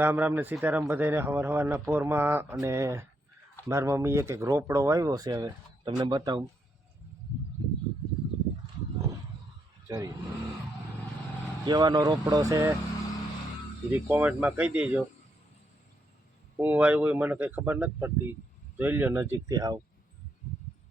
રામ રામ ને સીતારામ બધાને સવારના પોરમાં. અને મારી મમ્મી એક રોપડો વાવ્યો છે, હવે તમને બતાવું. જોઈ કેવાનો રોપડો છે એ કોમેન્ટમાં કહી દેજો. હું વાવ્યું હોય મને કંઈ ખબર નથી પડતી, જોઈ લો નજીકથી હાવ.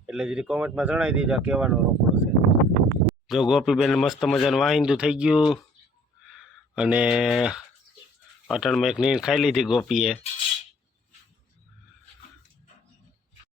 એટલે જરી કોમેન્ટમાં જણાવી દેજો કેવાનો રોપડો છે. જો ગોપીબેન મસ્ત મજાનું વાહિંદુ થઈ ગયું. અને અટણમાં એક નીણ ખાઈ લીધી ગોપીએ.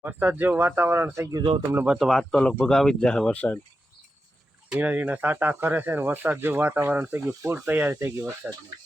વરસાદ જેવું વાતાવરણ થઈ ગયું. જો તમને બતાવો, આજ તો લગભગ આવી જ જશે વરસાદ. ઝીણા ઝીણા સાટા કરે છે ને વરસાદ જેવું વાતાવરણ થઈ ગયું. ફૂલ તૈયારી થઈ ગઈ વરસાદની.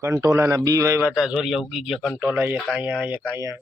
કંટોલાના બી વાવ્યા હતા, જોરિયા ઉગી ગયા કંટોલા. એક અહીંયા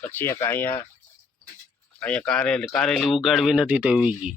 પછી એક અહીંયા કારેલી ઉગાડવી નથી તો ઉગી.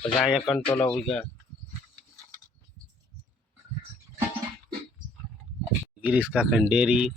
પછી અહીંયા કંટોલા ઉગ્યા. ગિરીશ કાકાની ડેરી.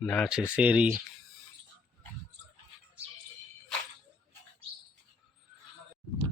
ના છે શેરી.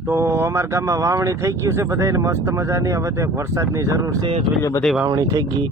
તો અમારા ગામમાં વાવણી થઈ ગયું છે બધાને મસ્ત મજાની. હવે તો વરસાદની જરૂર છે. જોઈએ બધી વાવણી થઈ ગઈ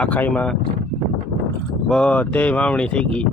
આખાઈમાં, બધે વાવણી થઈ ગઈ.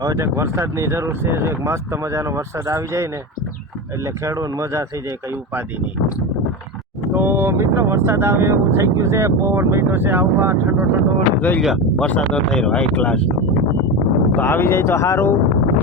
હવે તો વરસાદની જરૂર છે. જો એક મસ્ત મજાનો વરસાદ આવી જાય ને એટલે ખેડૂતને મજા થઈ જાય, કંઈ ઉપાધિ નહીં. તો મિત્રો વરસાદ આવે એવું થઈ ગયું છે. પવન બેઠો છે આવવા, ઠંડો જોઈ લો. વરસાદ ન થઈ રહ્યો હાઈ ક્લાસનો. તો આવી જાય તો સારું.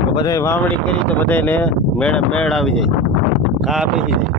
તો બધાએ વાવણી કરી તો બધાને મેળ આવી જાય, ઘા બેસી જાય.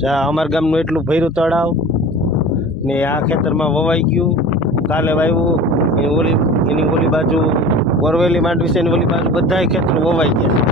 જ્યાં અમારા ગામનું એટલું ભર્યું તળાવ ને આ ખેતરમાં વવાઈ ગયું. કાલે વાવ્યું એની ઓલી બાજુ બોરવેલી માંડવી છે, એની ઓલી બાજુ બધાય ખેતર વવાઈ ગયા છે.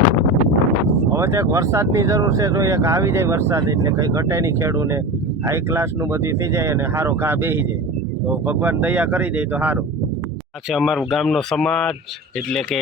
હવે તો એક વરસાદની જરૂર છે. જો એક આવી જાય વરસાદ એટલે કંઈ ઘટે નહીં ખેડૂને. હાઈ ક્લાસનું બધી થઈ જાય અને સારો ઘા બેસી જાય. તો ભગવાન દયા કરી દે તો સારું. આ છે અમારું ગામનો સમાજ, એટલે કે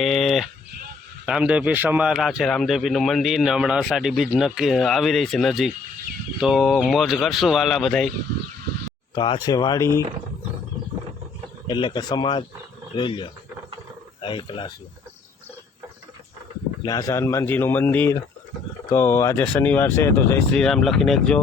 રામદેવપીર સમાજ. આ છે રામદેવપીરનું મંદિર ને હમણાં અષાઢી બીજ નક્કી આવી રહી છે નજીક, તો મોજ કરશું વાલા બધાય. તો આ છે વાડી, એટલે કે સમાજ. જોઈ લો હાઈ ક્લાસનું. ને આ છે હનુમાનજીનું મંદિર. તો આજે શનિવાર છે તો જય શ્રી રામ લખી નાખજો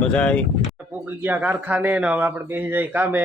બધાય. પૂગી ગયા કારખાને ને હવે આપણે બેસી જાય કામે.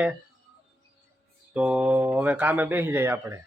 તો હવે કામે બેસી જાય આપણે.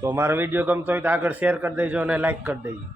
તો મારો વિડીયો ગમતો હોય તો આગળ શેર કરી દેજો અને લાઈક કરી દેજો.